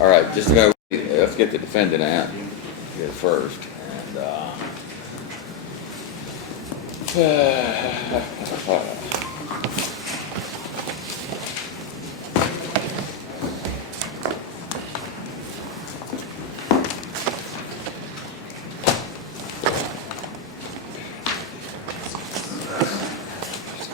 All right, just a minute. Let's get the defendant out here first.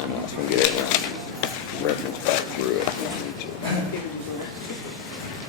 I was going to get everyone reference back through it.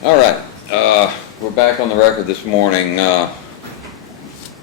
All right, we're back on the record this morning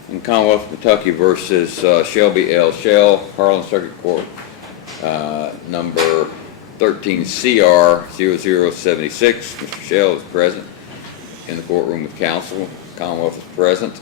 in Commonwealth of Kentucky versus Shelby L. Shell, Harlan Circuit Court, number 13CR0076. Mr. Shell is present in the courtroom with counsel. Commonwealth is present.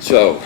So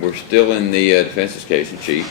we're still in the defense's case in chief.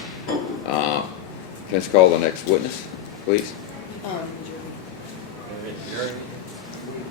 Defense, call the next witness, please.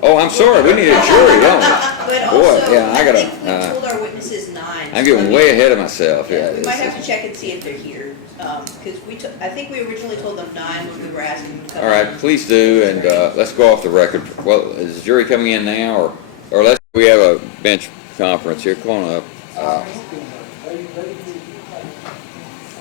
Oh, I'm sorry. We need a jury, don't we? But also, boy, yeah, I think we told our witnesses 9. I'm getting way ahead of myself. Yeah, we might have to check and see if they're here, because I think we originally told them 9 when we were asking them to come. All right, please do, and let's go off the record. Well, is the jury coming in now, or we have a bench conference here? Come on up. All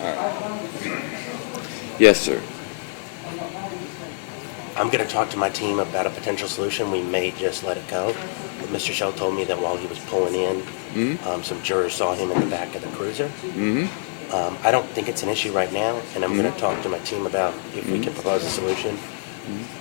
right. Yes, sir. I'm going to talk to my team about a potential solution. We may just let it go. But Mr. Shell told me that while he was pulling in, some jurors saw him in the back of the cruiser. I don't think it's an issue right now, and I'm going to talk to my team about if we can propose a solution.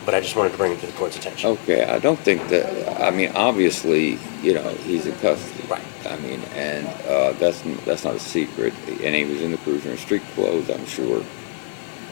But I just wanted to bring it to the court's attention. Okay, I don't think that, I mean, obviously, you know, he's in custody. Right. I mean, and that's not a secret. And he was in the cruiser in street clothes, I'm sure.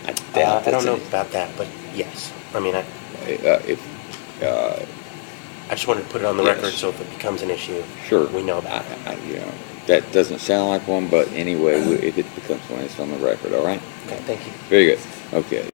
I doubt I don't know about that, but yes. I mean, I just wanted to put it on the record so if it becomes an issue, sure, we know about it. You know, that doesn't sound like one, but anyway, if it becomes one, it's on the record, all right? Okay, thank you. Very good. Okay.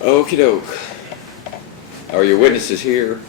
Okie doke. Are your witnesses here?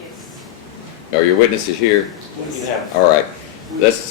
Yes. Are your witnesses here? Yeah. All right. Let's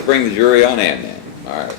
bring the jury on in then. All right.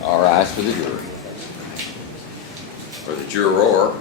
All rise for the jury. Or the juror.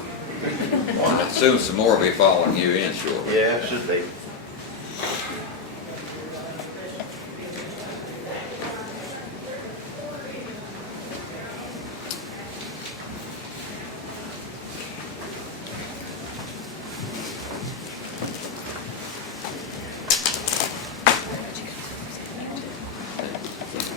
Well, I assume some more will be following you in shortly. Yeah, it should be.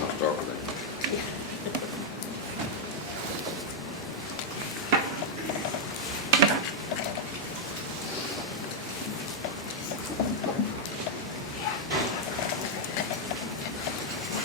I'll start with it.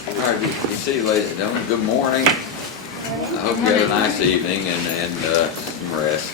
All right, you see you, ladies and gentlemen. Good morning. I hope you had a nice evening and some rest.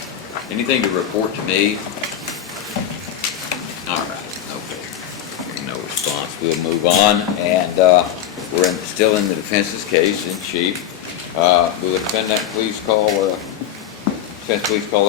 Anything to report to me? All right, okay. No response. We'll move on, and we're still in the defense's case in chief. Will the defendant please call the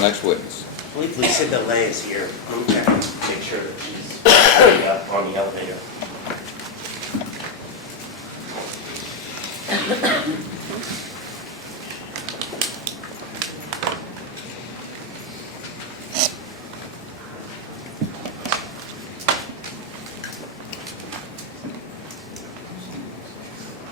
next witness? I believe Lucinda Lay is here. Let me check and make sure that she's on the elevator.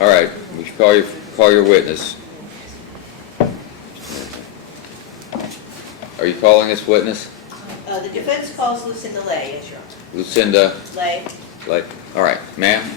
All right, we should call your witness. Are you calling this witness? The defense calls Lucinda Lay, yes, Your Honor. Lucinda Lay. Lay? All right, ma'am,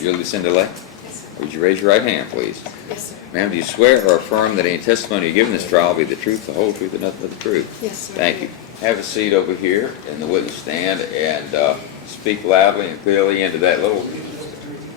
you're Lucinda Lay? Would you raise your right hand, please? Yes, sir. Ma'am, do you swear or affirm that any testimony you give in this trial will be the truth, the whole truth, and nothing but the truth? Yes, sir. Thank you. Have a seat over here in the witness stand and speak loudly and clearly into that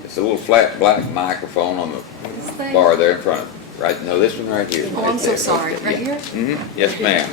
it's a little flat black microphone on the thing? bar there in front of you. Right, no, this one right here. Oh, I'm so sorry. Right here? Mm-hmm, yes, ma'am.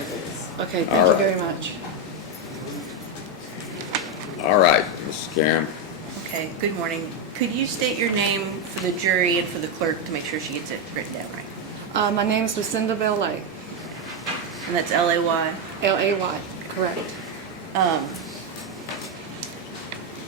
Okay, All thank you right. very much. All right, Mrs. Karen. Okay, good morning. Could you state your name for the jury and for the clerk to make sure she gets it written down right? My name is Lucinda Lay. And that's L-A-Y. Lay, correct.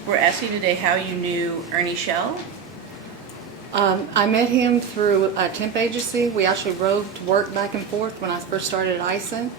We're asking today how you knew Ernie Shell. I met him through a temp agency. We actually rode to work back and forth when I first started at ISIN.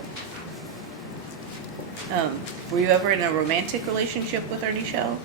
Were you ever in a romantic relationship with Ernie Shell?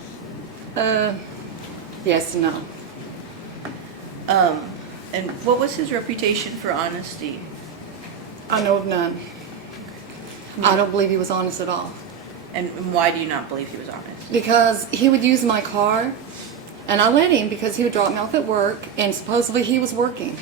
Yes and no. And what was his reputation for honesty? I know of none. I don't believe he was honest at all. And why do you not believe he was honest? Because he would use my car, and I let him because he would drop me off at work, and supposedly he was working.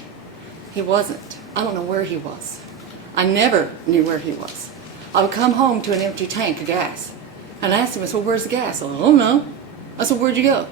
He wasn't. I don't know where he was. I never knew where he was. I would come home to an empty tank of gas, and I asked him, I said, where's the gas? I don't know. I said, where'd you go?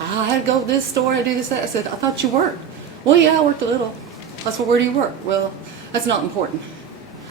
I had to go to this store, I had to do this, that. I said, I thought you worked. Well, yeah, I worked a little. I said, where do you work? Well, that's not important.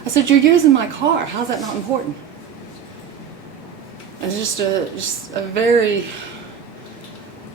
I said, you're using my car. How's that not important? And it's just a very,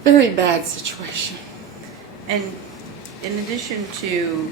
very bad situation. And in addition to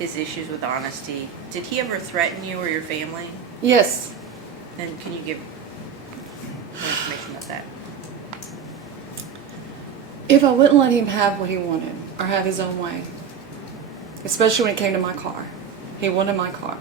his issues with honesty, did he ever threaten you or your family? Yes. And can you give more information about that? If I wouldn't let him have what he wanted or have his own way, especially when it came to my car, he wanted my car.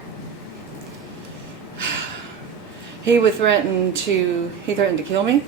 He threatened to kill me.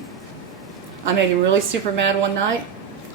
I made him really super mad one night,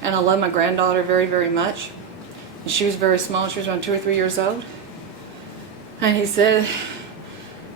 and I love my granddaughter very, very much. And she was very small, she was around 2 or 3 years old. And he said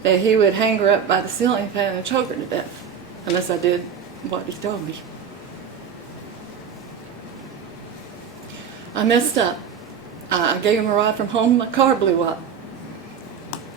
that he would hang her up by the ceiling fan and choke her to death unless I did what he told me. I messed up. I gave him a ride from home, my car blew up.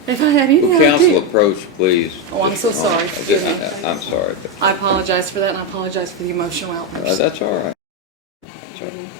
If I had any Will idea... counsel approach, please? Oh, I'm so sorry. Forgive me. I'm sorry. I apologize for that, and I apologize for the emotional outburst. That's all right. That's all right.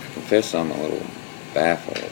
I confess I'm a little baffled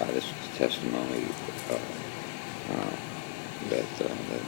by this testimony that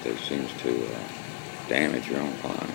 there seems to damage your own client.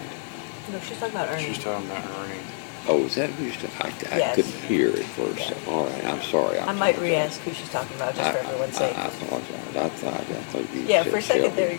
No, she's talking about Ernie. She's talking about Ernie. Oh, is that who you're I Yes. couldn't hear at first. All right, I'm sorry. I might re-ask who she's talking about, just for everyone's sake. I apologize. I thought you Yeah, said for a second Shelby. there,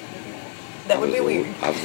that would be weird. It was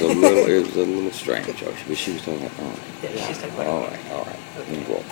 a little strange, but she was talking about Ernie. Yeah, she's talking about All Ernie. right. Okay. You go. All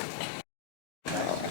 right.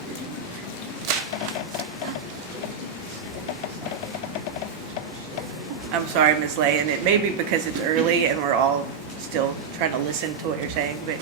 I'm sorry, Ms. Lay, and it may be because it's early and we're all still trying to listen to what you're saying, but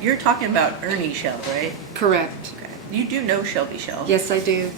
you're talking about Ernie Shell, right? Correct. Okay. You do know Shelby Shell? Yes, I do.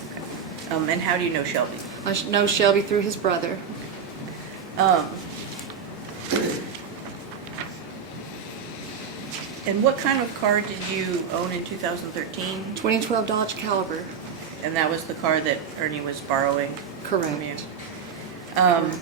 And how do you know Shelby? I know Shelby through his brother. And what kind of car did you own in 2013? 2012 Dodge Caliber. And that was the car that Ernie was borrowing from you? Correct. Um,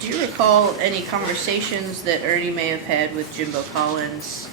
Do you recall any conversations that Ernie may have had with Jimbo Collins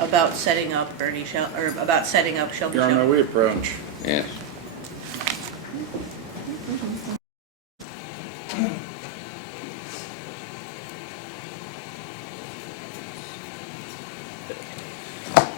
about setting up Ernie Shell, or about setting up Shelby Your Honor, Shell? we approach. Yes.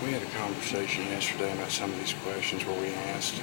We had a conversation yesterday about some of these questions where we asked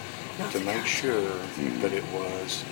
to make sure that it was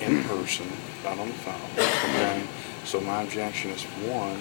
in person, not on the phone. Okay? So my objection is, one,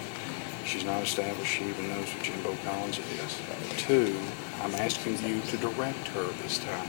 She's not established she even knows who Jimbo Collins is. 2, I'm asking you to direct her this time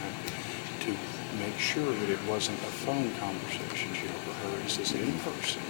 to make sure that it wasn't a phone conversation she overheard. Is this in person?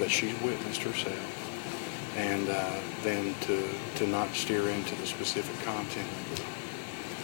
That she's witnessed herself. And then to not steer into the specific content.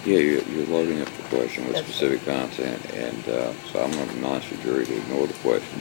Yeah, you're loading up the question with specific content, and so I'm going to admonish the jury to ignore the question.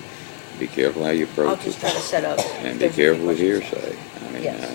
Be careful how you I'll approach just it, try to set up. and be if there's any careful with questions. hearsay. I mean, Yes.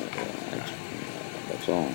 that's all.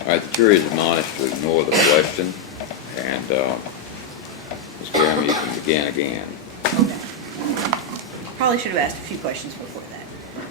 All right, the jury is admonished to ignore the question, and Ms. Graham, you can begin again. Okay. Probably should have asked a few questions before that.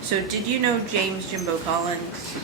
So did you know James Jimbo Collins?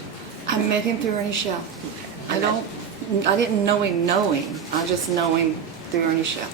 I met him through Ernie Shell. I didn't know him. I just know him through Ernie Shell.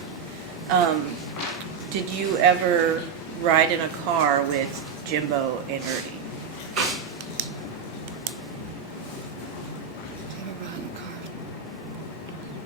Did you ever ride in a car with Jimbo and Ernie?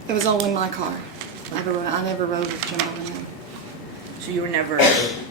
It was only my car. I never rode with Jimbo and him. So you were never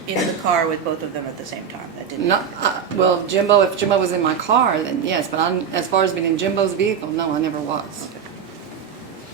in the car with both of them at the same time? That didn't. No, well, if Jimbo was in my car, then yes. But as far as being in Jimbo's vehicle, no, I never was.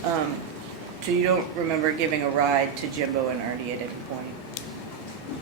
So you don't remember giving a ride to Jimbo and Ernie at any point?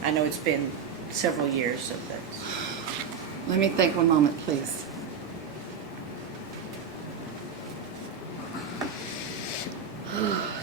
I know it's been several years, so that's. Let me think one moment, please.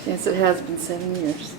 Yes, it has been 7 years.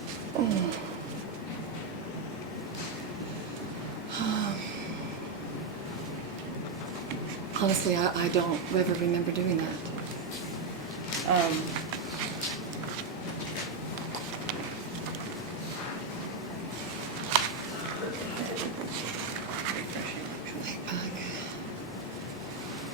Honestly, I don't ever remember doing that.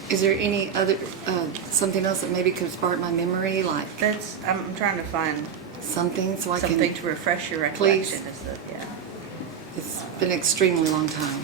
Is there any other, something else that maybe could spark my memory, like I'm trying to find something so I something can, to refresh your Please. recollection. Yeah. it's been an extremely long time.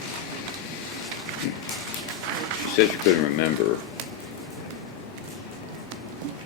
She said she couldn't remember,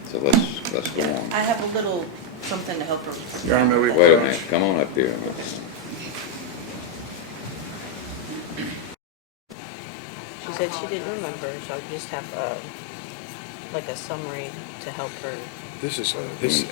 so let's go on. I have a little something to help her. Your Honor, may we Wait a approach? minute, come on up here. She said she didn't remember, so I just have like a summary to help her. This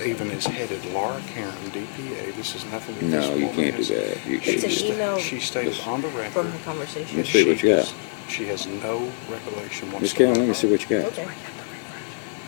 even is headed Laura Karen, DPA. This is nothing that this No, you woman can't do has- that. It's an email She stated on the from record. her conversation. Let's see what you got. She has no recollection whatsoever. Miss Carol, let me see what you got. Okay.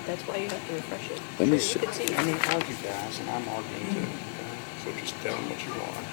That's why you have to refresh it. Let me So see. you can see. I mean, argue, guys, and I'm arguing too. So just tell them what you want.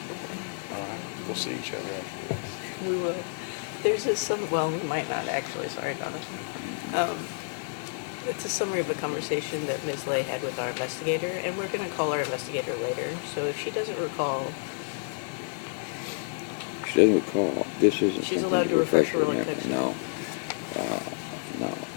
All right? We'll see each other after this. We will. There's well, we might not actually, sorry, Donna. It's a summary of a conversation that Ms. Lay had with our investigator, and we're going to call our investigator later. So if she doesn't recall, She doesn't recall. This isn't. She's something allowed to refresh her memory. recollection. No.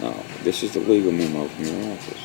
No. This is the legal memo from your office.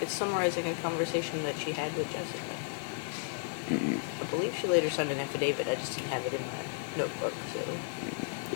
it's summarizing a conversation that she had with Jessica. Mm-mm. I believe she later signed an affidavit. I just didn't have it in my notebook. So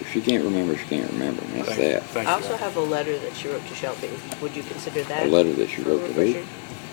If she can't remember, she can't remember. And that's that. Thank I you. also have a letter that she wrote to Shelby. Would you consider that A letter that she for a wrote to who? refresher?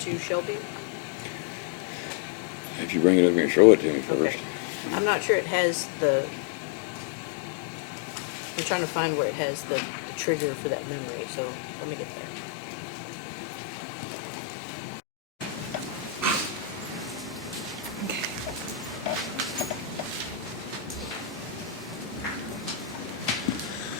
To Shelby? If you bring it over here and show it to me first. Okay. I'm not sure it has the. I'm trying to find where it has the trigger for that memory. So let me get there.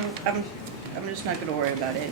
I'm just not gonna worry about it.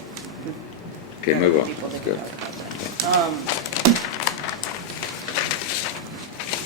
Okay, move on. People that Let's can go. talk about that.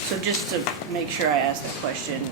So just to make sure I ask that question,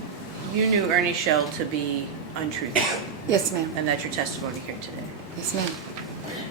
you knew Ernie Shell to be untruthful, Yes, ma'am. and that's your testimony here today. Yes, ma'am.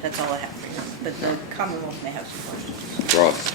That's all I have for you, but the Commonwealth may have some questions. Ross,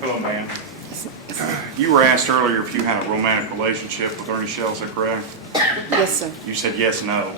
Hello, ma'am. Yes, yes, You were asked earlier if you had a romantic relationship with Ernie Shell, is that correct? yes, sir. You said yes, no.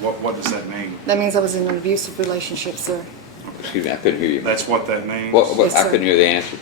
What does that mean? That means I was in an abusive relationship, sir. excuse me, I couldn't hear you. That's what that means? What, Yes, I sir. couldn't hear the answer.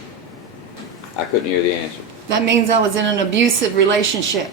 I couldn't hear the answer. That means I was in an abusive relationship.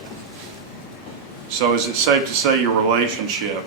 So is it safe to say your relationship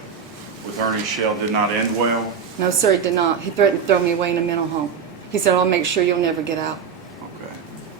with Ernie Shell did not end well? No, sir, it did not. He threatened to throw me away in a mental home. He said, I'll make sure you'll never get out. Okay.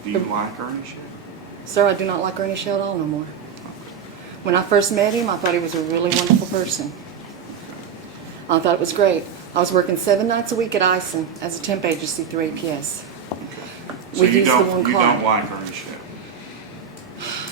Do you like Ernie Shell? Sir, I do not like Ernie Shell at all no more. When I first met him, I thought he was a really wonderful person. I thought it was great. I was working 7 nights a week at Ison as a temp agency through APS. So We you used the one don't car. like Ernie Shell?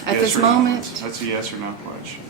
At Yes this or no? moment, That's a yes or no question.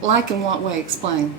like in what way? Explain.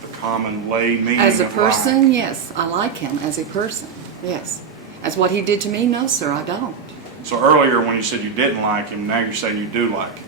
The common lay meaning As a of person, like. yes, I like him as a person. Yes. As what he did to me, no, sir, I don't. So earlier when you said you didn't like him, now you're saying you do like him.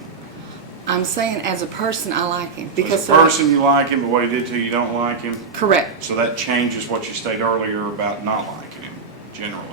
I'm saying as a person, I like him because As a sir, person you like him, but what he did to you, you don't like him. correct. So that changes what you stated earlier about not liking him, generally.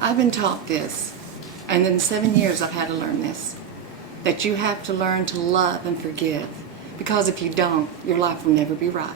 I've been taught this, and in 7 years I've had to learn this, that you have to learn to love and forgive, because if you don't, your life will never be right.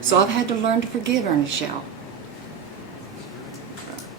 So I've had to learn to forgive Ernie Shell.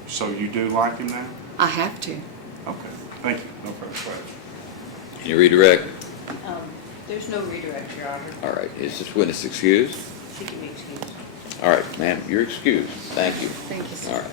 So you do like him now? I have to. Okay, thank you. No further questions. Can you redirect? There's no redirect, Your Honor. All right, is this witness excused? She can be excused. All right, ma'am, you're excused. Thank you. Thank you, sir. All right.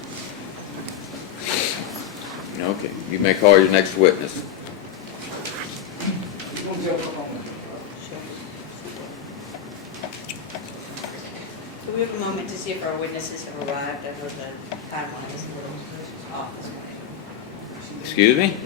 Okay, you may call your next witness. Do we have a moment to see if our witnesses have arrived? I know the timeline is a little off this morning. Excuse me?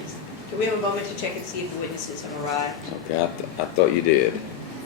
Do we have a moment to check and see if the witnesses have arrived? Okay, I thought you did.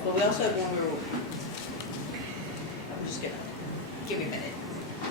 Well, we also have one more. I'm just gonna, give me a minute.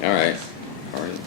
All right, all right.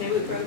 May we approach?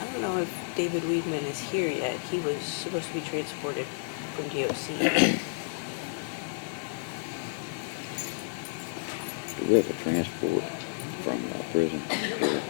I don't know if David Weedman is here yet. He was supposed to be transported from DOC. Do we have a transport from prison here?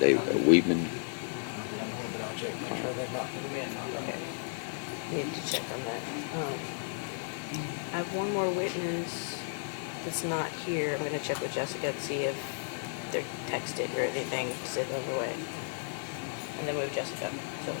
Dave Weedman? Okay. Need to check on that. I have one more witness that's not here. I'm gonna check with Jessica to see if they're texted or anything to say they're on their way. And then we have Jessica. So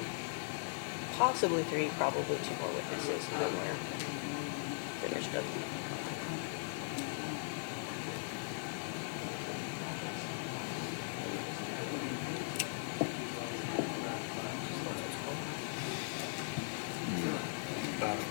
possibly 3, probably 2 more witnesses. And then we're finished up.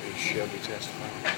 Is Shelby testifying?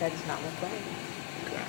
That is not my plan. Okay.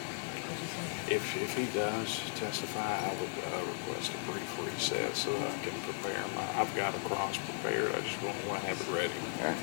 If he does testify, I would request a brief recess so that I can prepare I've got a cross prepared, I just want to have it ready. All right.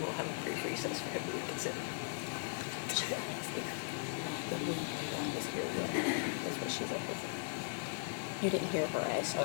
We'll have a brief recess for him to reconsider. That's what she's up with. You didn't hear her, I saw.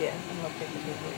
Yeah, I'm gonna pick the paper.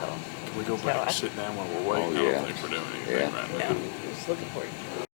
Can we go So back I- and sit down while we're waiting? Oh, I yeah. don't think we're doing Yeah. anything right now. No, just looking for you.